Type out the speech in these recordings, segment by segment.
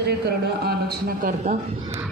ఆశ్చర్యకరుడు, ఆలోచనకర్త,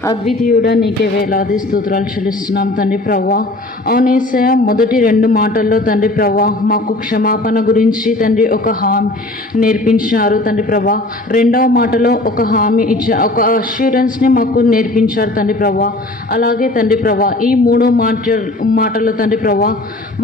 అద్వితీయుడా, నీకే వేలాది స్తోత్రాలు చెల్లిస్తున్నాం తండ్రి ప్రవ్వా. అవునేసయ్య, మొదటి 2 మాటల్లో తండ్రి ప్రవ్వా మాకు క్షమాపణ గురించి తండ్రి ఒక హామీ నేర్పించారు తండ్రి ప్రవ్వా. 2వ మాటలో ఒక హామీ ఇచ్చారు, ఒక అష్యూరెన్స్ని మాకు నేర్పించారు తండ్రి ప్రవ్వా. అలాగే తండ్రి ప్రవ్వా ఈ 3 మాటల్లో తండ్రి ప్రవ్వా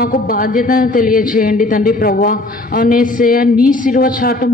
మాకు బాధ్యతను తెలియజేయండి తండ్రి ప్రవ్వా. అవునేసయ్య, నీ శిలువ చాటు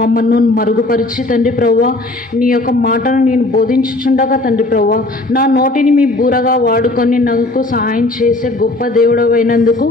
మమ్మల్ని మరుగుపరిచి తండ్రి ప్రవ్వా నీ యొక్క మాటను నేను బోధించుచుండగా తండ్రి ప్రవ్వా నా నోటిని మీ బూరగా వాడుకొని నాకు సహాయం చేసే గొప్ప దేవుడవైనందుకు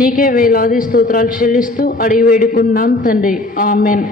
నీకే వేలాది స్తోత్రాలు చెల్లిస్తూ అడిగి వేడుకున్నాం తండ్రి, ఆమెన్.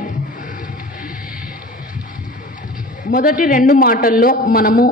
మొదటి 2 మాటల్లో మనము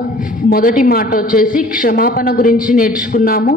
మొదటి మాట వచ్చేసి క్షమాపణ గురించి నేర్చుకున్నాము.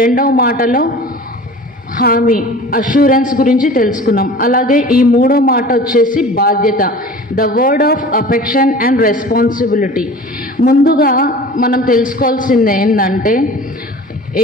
2వ మాటలో హామీ అష్యూరెన్స్ గురించి తెలుసుకున్నాం. అలాగే ఈ 3వ మాట వచ్చేసి బాధ్యత, the word of affection and responsibility. ముందుగా మనం తెలుసుకోవాల్సింది ఏంటంటే,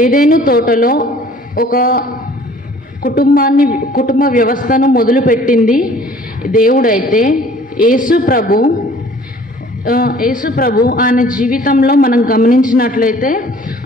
ఏదైనా తోటలో ఒక కుటుంబ వ్యవస్థను మొదలుపెట్టింది దేవుడైతే యేసు ప్రభు ఆయన జీవితంలో మనం గమనించినట్లయితే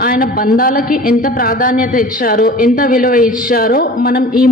ఆయన బంధాలకి ఎంత ప్రాధాన్యత ఇచ్చారో, ఎంత విలువ ఇచ్చారో మనం ఈ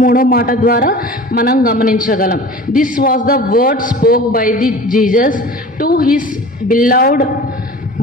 మూడో మాట ద్వారా మనం గమనించగలం. This was the word spoke by the Jesus to his beloved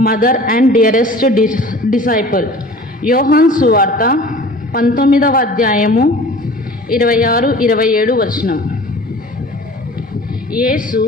mother and dearest disciple. యోహాను సువార్త 19వ అధ్యాయము 26-27 వచనం. యేసు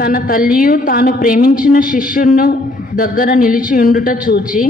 తన తల్లియు తాను ప్రేమించిన శిష్యును దగ్గర నిలిచి ఉండుట చూచి,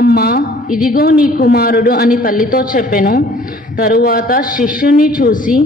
అమ్మా, ఇదిగో నీ కుమారుడు అని తల్లితో చెప్పెను. తరువాత శిష్యుని చూసి,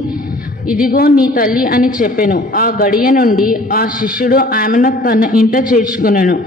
ఇదిగో నీ తల్లి అని చెప్పెను. ఆ గడియ నుండి ఆ శిష్యుడు ఆమెను తన ఇంట చేర్చుకునెను.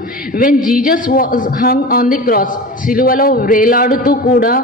When Jesus was hung on the cross, సిలువలో వేలాడుతూ కూడా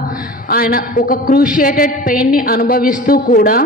ఆయన ఒక క్రూషియేటెడ్ పెయిన్ని అనుభవిస్తూ కూడా,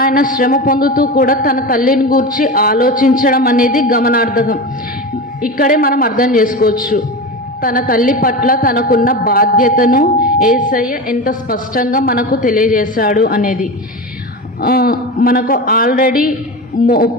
ఆయన శ్రమ పొందుతూ కూడా తన తల్లిని గూర్చి ఆలోచించడం అనేది గమనార్థకం. ఇక్కడే మనం అర్థం చేసుకోవచ్చు తన తల్లి పట్ల తనకున్న బాధ్యతను యేసయ్య ఎంత స్పష్టంగా మనకు తెలియజేశాడు అనేది. మనకు ఆల్రెడీ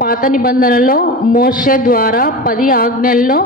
పాత నిబంధనలో మోషే ద్వారా 10 ఆజ్ఞల్లో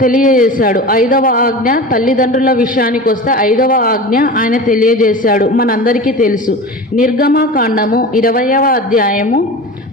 తెలియజేశాడు. 5వ ఆజ్ఞ తల్లిదండ్రుల విషయానికి వస్తే 5వ ఆజ్ఞ ఆయన తెలియజేశాడు, మనందరికీ తెలుసు. నిర్గమకాండము 20వ అధ్యాయము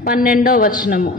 12వ వచనము.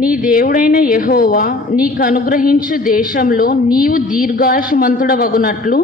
నీ దేవుడైన యెహోవా నీకు అనుగ్రహించు దేశంలో నీవు దీర్ఘాయుష్మంతుడవగునట్లు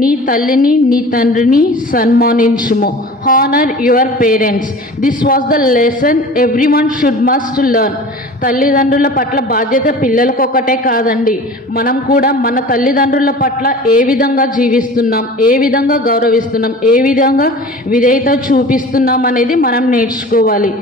నీ తల్లిని నీ తండ్రిని సన్మానించుము. Honour your parents. This was the lesson everyone must learn. తల్లిదండ్రుల పట్ల బాధ్యత పిల్లలకు ఒకటే కాదండి, మనం కూడా మన తల్లిదండ్రుల పట్ల ఏ విధంగా జీవిస్తున్నాం, ఏ విధంగా గౌరవిస్తున్నాం, ఏ విధంగా విధేయత చూపిస్తున్నాం అనేది మనం నేర్చుకోవాలి.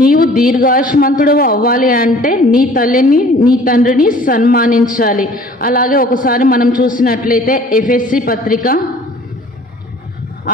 నీవు దీర్ఘాయుష్మంతుడు అవ్వాలి అంటే నీ తల్లిని నీ తండ్రిని సన్మానించాలి. అలాగే ఒకసారి మనం చూసినట్లయితే ఎఫెసీ పత్రిక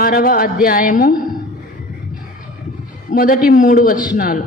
6వ అధ్యాయము మొదటి 3 వచనాలు.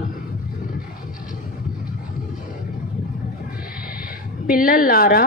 పిల్లలారా,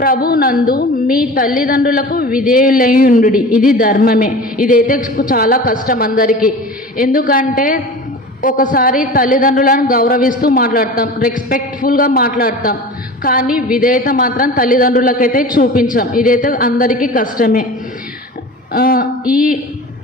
ప్రభునందు మీ తల్లిదండ్రులకు విధేయులైయుండుడి, ఇది ధర్మమే. ఇదైతే చాలా కష్టం అందరికీ. ఎందుకంటే ఒకసారి తల్లిదండ్రులను గౌరవిస్తూ మాట్లాడతాం, రెస్పెక్ట్ఫుల్గా మాట్లాడతాం, కానీ విధేయత మాత్రం తల్లిదండ్రులకైతే చూపించాం. ఇదైతే అందరికీ కష్టమే.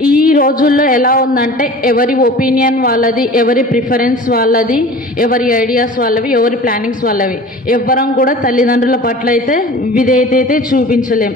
ఈ రోజుల్లో ఎలా ఉందంటే ఎవరి ఒపీనియన్ వాళ్ళది, ఎవరి ప్రిఫరెన్స్ వాళ్ళది, ఎవరి ఐడియాస్ వాళ్ళవి, ఎవరి ప్లానింగ్స్ వాళ్ళవి. ఎవ్వరం కూడా తల్లిదండ్రుల పట్ల అయితే విధేయత అయితే చూపించలేం.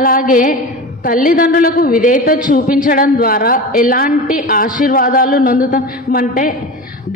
అలాగే తల్లిదండ్రులకు విధేయత చూపించడం ద్వారా ఎలాంటి ఆశీర్వాదాలు నొందుతామంటే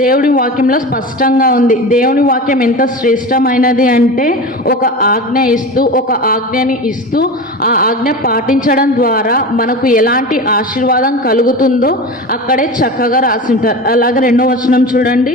దేవుడి వాక్యంలో స్పష్టంగా ఉంది. దేవుని వాక్యం ఎంత శ్రేష్టమైనది అంటే ఒక ఆజ్ఞని ఇస్తూ ఆ ఆజ్ఞ పాటించడం ద్వారా మనకు ఎలాంటి ఆశీర్వాదం కలుగుతుందో అక్కడే చక్కగా రాసింటారు. అలాగే 2వ వచనం చూడండి.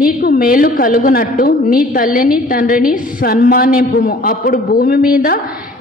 నీకు మేలు కలుగునట్టు నీ తల్లిని తండ్రిని సన్మానింపుము, అప్పుడు భూమి మీద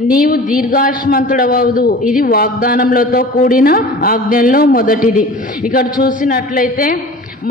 నీవు దీర్ఘాయుష్మంతుడవదు. ఇది వాగ్దానములతో కూడిన ఆజ్ఞల్లో మొదటిది. ఇక్కడ చూసినట్లయితే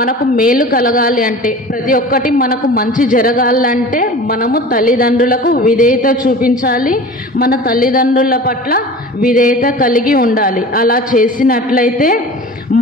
మనకు మేలు కలగాలి అంటే, ప్రతి ఒక్కటి మనకు మంచి జరగాలంటే మనము తల్లిదండ్రులకు విధేయత చూపించాలి, మన తల్లిదండ్రుల పట్ల విధేయత కలిగి ఉండాలి. అలా చేసినట్లయితే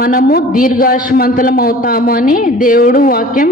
మనము దీర్ఘాయుష్మంతులం అవుతాము అని దేవుడు వాక్యం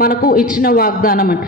మనకు ఇచ్చిన వాగ్దానం అని.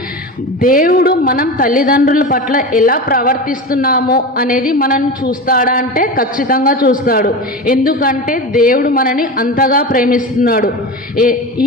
దేవుడు మనం తల్లిదండ్రుల పట్ల ఎలా ప్రవర్తిస్తున్నామో అనేది మనల్ని చూస్తాడా అంటే ఖచ్చితంగా చూస్తాడు. ఎందుకంటే దేవుడు మనని అంతగా ప్రేమిస్తున్నాడు.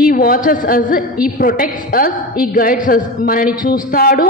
ఈ వాచెస్ అస్, ఈ ప్రొటెక్ట్స్ అస్, ఈ గైడ్స్ అస్. మనని చూస్తాడు,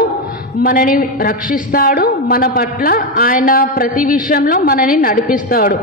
మనని రక్షిస్తాడు, మన పట్ల ఆయన ప్రతి విషయంలో మనని నడిపిస్తాడు.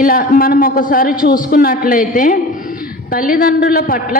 ఇలా మనం ఒకసారి చూసుకున్నట్లయితే తల్లిదండ్రుల పట్ల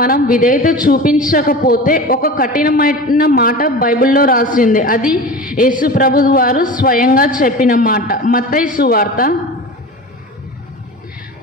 మనం విధేయత చూపించకపోతే ఒక కఠినమైన మాట బైబిల్లో రాసింది. అది యేసు ప్రభు వారు స్వయంగా చెప్పిన మాట. మత్తయి సువార్త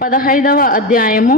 15వ అధ్యాయము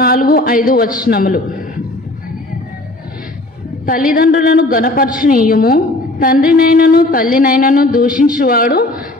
4-5 వచనములు. తల్లిదండ్రులను గణపరచనీయము, తండ్రినైనను తల్లినైనను దూషించువాడు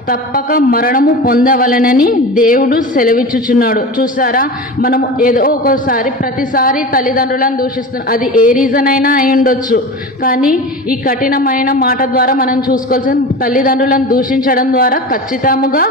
తప్పక మరణము పొందవలనని దేవుడు సెలవిచ్చుచున్నాడు. చూసారా, మనము ఏదో ఒకసారి ప్రతిసారి తల్లిదండ్రులను దూషిస్తున్నాం. అది ఏ రీజన్ అయినా అయి ఉండొచ్చు, కానీ ఈ కఠినమైన మాట ద్వారా మనం చూసుకోవాల్సిన తల్లిదండ్రులను దూషించడం ద్వారా ఖచ్చితంగా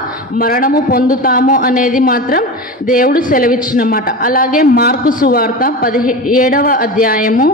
మరణము పొందుతాము అనేది మాత్రం దేవుడు సెలవిచ్చిన మాట. అలాగే మార్కు సువార్త 17వ అధ్యాయము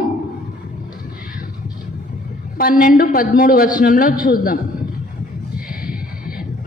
12-13 వచనంలో చూద్దాం.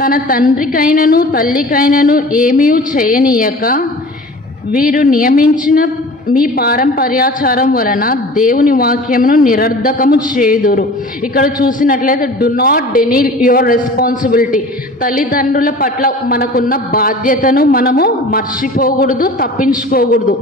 తన తండ్రికైనను తల్లికైనను ఏమీ చేయనీయక వీరు నియమించిన మీ పారంపర్యాచారం వలన దేవుని వాక్యమును నిరర్ధకము చేదురు. ఇక్కడ చూసినట్లయితే do not deny your responsibility. తల్లిదండ్రుల పట్ల మనకున్న బాధ్యతను మనము మర్చిపోకూడదు, తప్పించుకోకూడదు.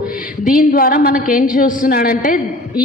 దీని ద్వారా మనకేం చేస్తున్నాడంటే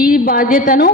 ఈ బాధ్యతను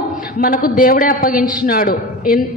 మనకు దేవుడే అప్పగించినాడు.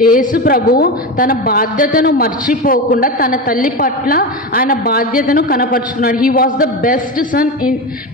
యేసు ప్రభు తన బాధ్యతను మర్చిపోకుండా తన తల్లి పట్ల ఆయన బాధ్యతను కనపరుచుకున్నాడు. He was the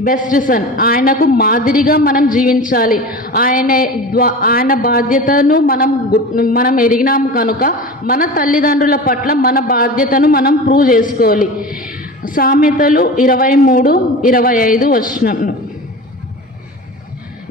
best son. ఆయనకు మాదిరిగా మనం జీవించాలి. ఆయన బాధ్యతను మనం ఎరిగినాం కనుక మన తల్లిదండ్రుల పట్ల మన బాధ్యతను మనం ప్రూవ్ చేసుకోవాలి. సామెతలు 23-25 వచనములు.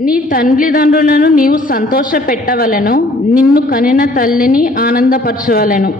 నీ తల్లిదండ్రులను నీవు సంతోష పెట్టవలను, నిన్ను కనిన తల్లిని ఆనందపరచవలను.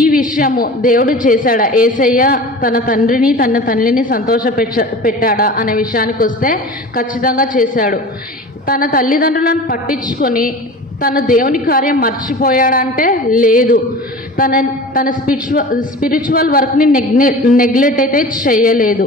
ఈ విషయము దేవుడు చేశాడా? యేసయ్య తన తండ్రిని తన తల్లిని సంతోష పెట్టాడా అనే విషయానికి వస్తే ఖచ్చితంగా చేశాడు. తన తల్లిదండ్రులను పట్టించుకొని తన దేవుని కార్యం మర్చిపోయాడంటే లేదు. తన స్పిరిచువల్ వర్క్ని నెగ్లెక్ట్ అయితే చేయలేదు.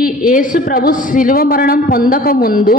ఈ యేసు ప్రభు శిలువ మరణం పొందక ముందు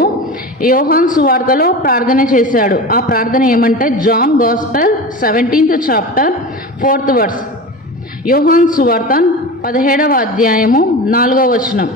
యోహాను సువార్తలో ప్రార్థన చేశాడు. ఆ ప్రార్థన ఏమంటే John gospel 17th chapter 4th verse. యోహాను సువార్త 17వ అధ్యాయము 4వ వచనం.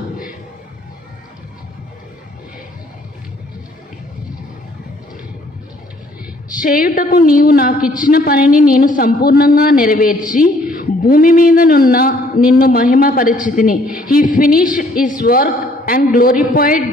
చేయుటకు నీవు నాకు ఇచ్చిన పనిని నేను సంపూర్ణంగా నెరవేర్చి భూమి మీదనున్న నిన్ను మహిమపరిచితిని. He finished his work and glorified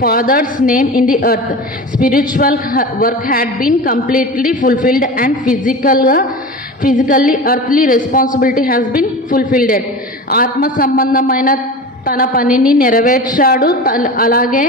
Father's name in the earth. Spiritual work had been completely fulfilled and physically earthly responsibility has been fulfilled. ఆత్మ సంబంధమైన తన పనిని నెరవేర్చాడు. అలాగే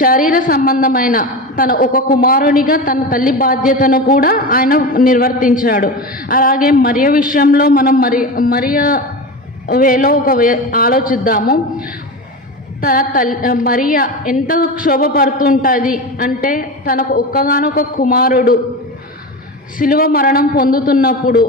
శరీర సంబంధమైన తన ఒక కుమారునిగా తన తల్లి బాధ్యతను కూడా ఆయన నిర్వర్తించాడు. అలాగే మరియ విషయంలో మనం మరియ వేలో ఆలోచిద్దాము. మరియ ఎంత క్షోభపడుతుంటుంది అంటే తనకు ఒక్కగానొక కుమారుడు శిలువ మరణం పొందుతున్నప్పుడు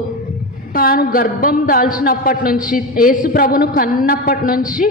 తాను గర్భం దాల్చినప్పటి నుంచి యేసు ప్రభును కన్నప్పటి నుంచి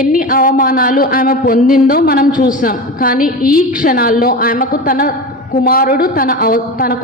ఎన్ని అవమానాలు ఆమె పొందిందో మనం చూసాం. కానీ ఈ క్షణాల్లో ఆమెకు తన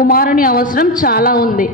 కుమారుని అవసరం చాలా ఉంది.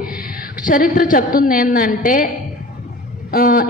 చరిత్ర చెప్తుంది ఏంటంటే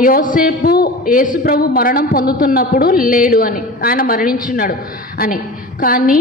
యోసేపు యేసు ప్రభు మరణం పొందుతున్నప్పుడు లేడు అని, ఆయన మరణించున్నాడు అని. కానీ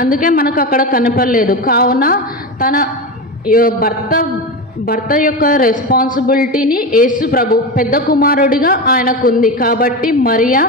అందుకే మనకు అక్కడ కనపడలేదు. కావున తన భర్త యొక్క రెస్పాన్సిబిలిటీని యేసు ప్రభు పెద్ద కుమారుడిగా ఆయనకుంది. కాబట్టి మరియా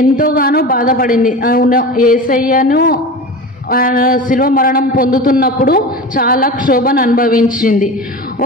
ఎంతోగానో బాధపడింది. యేసయ్యను ఆయన శిలువ మరణం పొందుతున్నప్పుడు చాలా క్షోభను అనుభవించింది.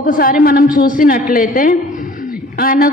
ఒకసారి మనం చూసినట్లయితే ఆయన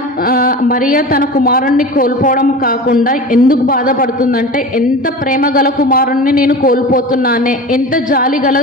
మరియ తన కుమారుణ్ణి కోల్పోవడం కాకుండా ఎందుకు బాధపడుతుందంటే, ఎంత ప్రేమ గల కుమారుణ్ణి నేను కోల్పోతున్నానే, ఎంత జాలి గల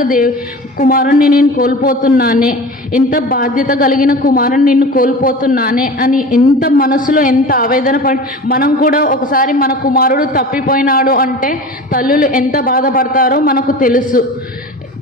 కుమారుణ్ణి నేను కోల్పోతున్నానే, ఎంత బాధ్యత కలిగిన కుమారుణ్ణి నేను కోల్పోతున్నానే అని ఎంత మనసులో ఎంత ఆవేదన పడి. మనం కూడా ఒకసారి మన కుమారుడు తప్పిపోయినాడు అంటే తల్లులు ఎంత బాధపడతారో మనకు తెలుసు.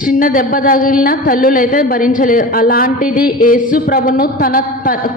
చిన్న దెబ్బ తగిలిన తల్లులు అయితే భరించలేరు. అలాంటిది యేసు ప్రభును తన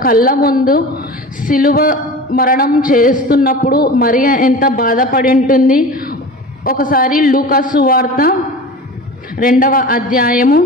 కళ్ళ ముందు సిలువ మరణం చేస్తున్నప్పుడు మరియ ఎంత బాధపడి ఉంటుంది. ఒకసారి లూకా సువార్త 2వ అధ్యాయము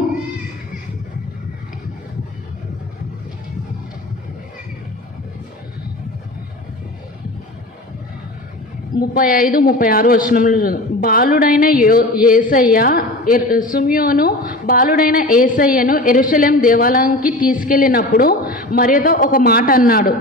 35-36 వచనములు. బాలుడైన యేసయ్య సిమియోను బాలుడైన యేసయ్యను యెరూషలేం దేవాలయానికి తీసుకెళ్ళినప్పుడు మరియతో ఒక మాట అన్నాడు,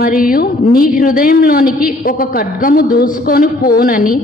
మరియు నీ హృదయంలోనికి ఒక ఖడ్గము దూసుకొని పోనని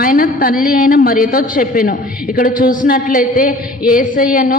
ఆయన తల్లి అయిన మరియతో చెప్పెను. ఇక్కడ చూసినట్లయితే యేసయ్యను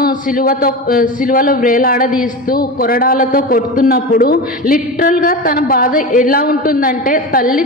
సిలువలో వేలాడదీస్తూ కొరడాలతో కొడుతున్నప్పుడు లిటరల్గా తన బాధ ఎలా ఉంటుందంటే, తల్లి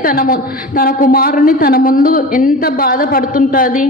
తన కుమారుని తన ముందు ఎంత బాధపడుతుంటుంది.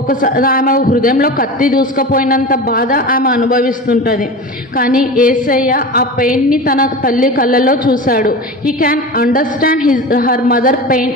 ఒకసారి ఆమె హృదయంలో కత్తి దూసుకుపోయినంత బాధ ఆమె అనుభవిస్తుంటుంది. కానీ యేసయ్య ఆ పెయిన్ని తన తల్లి కళ్ళలో చూశాడు. He can understand her mother pain.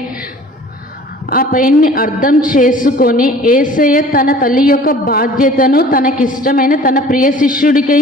ఆ పెయిన్ని అర్థం చేసుకొని యేసయ్య తన తల్లి యొక్క బాధ్యతను తనకిష్టమైన తన ప్రియ శిష్యుడికి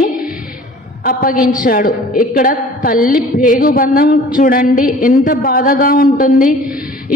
అప్పగించాడు. ఇక్కడ తల్లి పేగుబంధం చూడండి ఎంత బాధగా ఉంటుంది.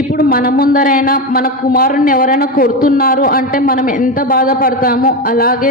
ఇప్పుడు మన ముందరైనా మన కుమారుని ఎవరైనా కొడుతున్నారు అంటే మనం ఎంత బాధపడతామో, అలాగే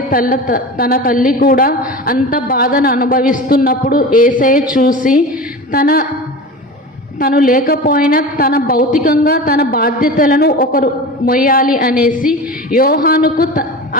తన తల్లి కూడా అంత బాధను అనుభవిస్తున్నప్పుడు యేసయ్య చూసి తను లేకపోయినా తన భౌతికంగా తన బాధ్యతలను ఒకరు మొయ్యాలి అనేసి యోహానుకు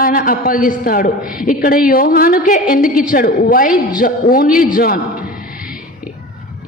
ఆయన అప్పగిస్తాడు. ఇక్కడ యోహానుకే ఎందుకు ఇచ్చాడు? Why only John?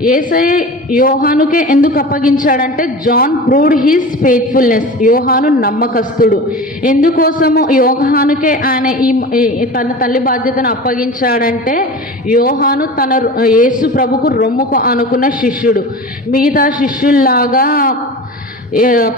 యేసయ్య యోహానుకే ఎందుకు అప్పగించాడంటే, జాన్ ప్రూవ్డ్ హిస్ ఫెయిత్ఫుల్నెస్. యోహాను నమ్మకస్తుడు. ఎందుకోసము యోహానుకే ఆయన తన తల్లి బాధ్యతను అప్పగించాడంటే, యోహాను యేసు ప్రభుకు రొమ్ముకు అనుకున్న శిష్యుడు. మిగతా శిష్యుల్లాగా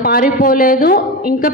పారిపోలేదు. ఇంకా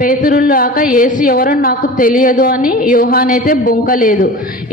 పేతురులాగా యేసు ఎవరో నాకు తెలియదు అని యోహానైతే బొంకలేదు.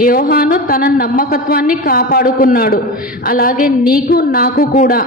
యోహాను తన నమ్మకత్వాన్ని కాపాడుకున్నాడు. అలాగే నీకు నాకు కూడా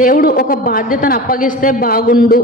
దేవుడు ఒక బాధ్యతను అప్పగిస్తే బాగుండు,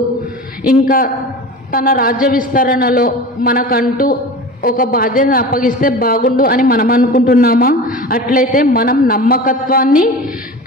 ఇంకా తన రాజ్య విస్తరణలో మనకంటూ ఒక బాధ్యతను అప్పగిస్తే బాగుండు అని మనం అనుకుంటున్నామా? అట్లయితే మనం నమ్మకత్వాన్ని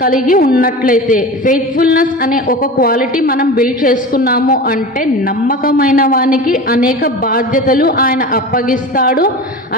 కలిగి ఉన్నట్లయితే, ఫెయిత్ఫుల్నెస్ అనే ఒక క్వాలిటీ మనం బిల్డ్ చేసుకున్నాము అంటే నమ్మకమైన వానికి అనేక బాధ్యతలు ఆయన అప్పగిస్తాడు.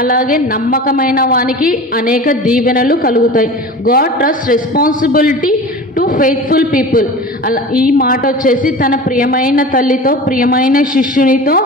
అలాగే నమ్మకమైన వానికి అనేక దీవెనలు కలుగుతాయి. God trust responsibility to faithful people. అలా ఈ మాట వచ్చేసి తన ప్రియమైన తల్లితో ప్రియమైన శిష్యునితో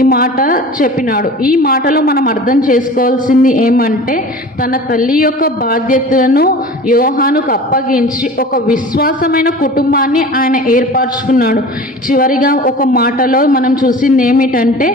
ఈ మాట చెప్పినాడు. ఈ మాటలో మనం అర్థం చేసుకోవాల్సింది ఏమంటే, తన తల్లి యొక్క బాధ్యతలను యోహానుకు అప్పగించి ఒక విశ్వాసమైన కుటుంబాన్ని ఆయన ఏర్పరచుకున్నాడు. చివరిగా ఒక మాటలో మనం చూసింది ఏమిటంటే,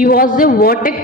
ఈ was the what a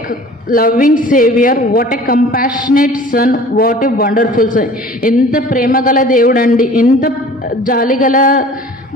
loving saviour, what a compassionate son, what a wonderful son. ఎంత ప్రేమగల దేవుడు అండి, ఎంత జాలిగల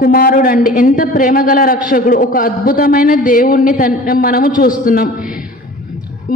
కుమారుడు అండి, ఎంత ప్రేమగల రక్షకుడు. ఒక అద్భుతమైన దేవుణ్ణి మనము చూస్తున్నాం.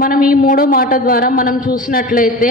మనం ఈ 3వ మాట ద్వారా మనం చూసినట్లయితే,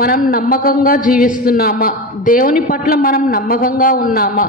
మనం నమ్మకంగా జీవిస్తున్నామా? దేవుని పట్ల మనం నమ్మకంగా ఉన్నామా?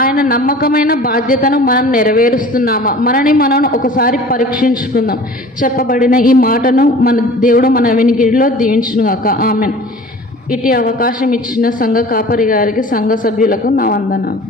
ఆయన నమ్మకమైన బాధ్యతను మనం నెరవేరుస్తున్నామా? మనం ఒకసారి పరీక్షించుకుందాం. చెప్పబడిన ఈ మాటను దేవుడు మన వినికిడిలో దీవించునుగాక. ఆమెన్. ఇటు అవకాశం ఇచ్చిన సంఘ కాపరి గారికి, సంఘ సభ్యులకు నా వందనాలు.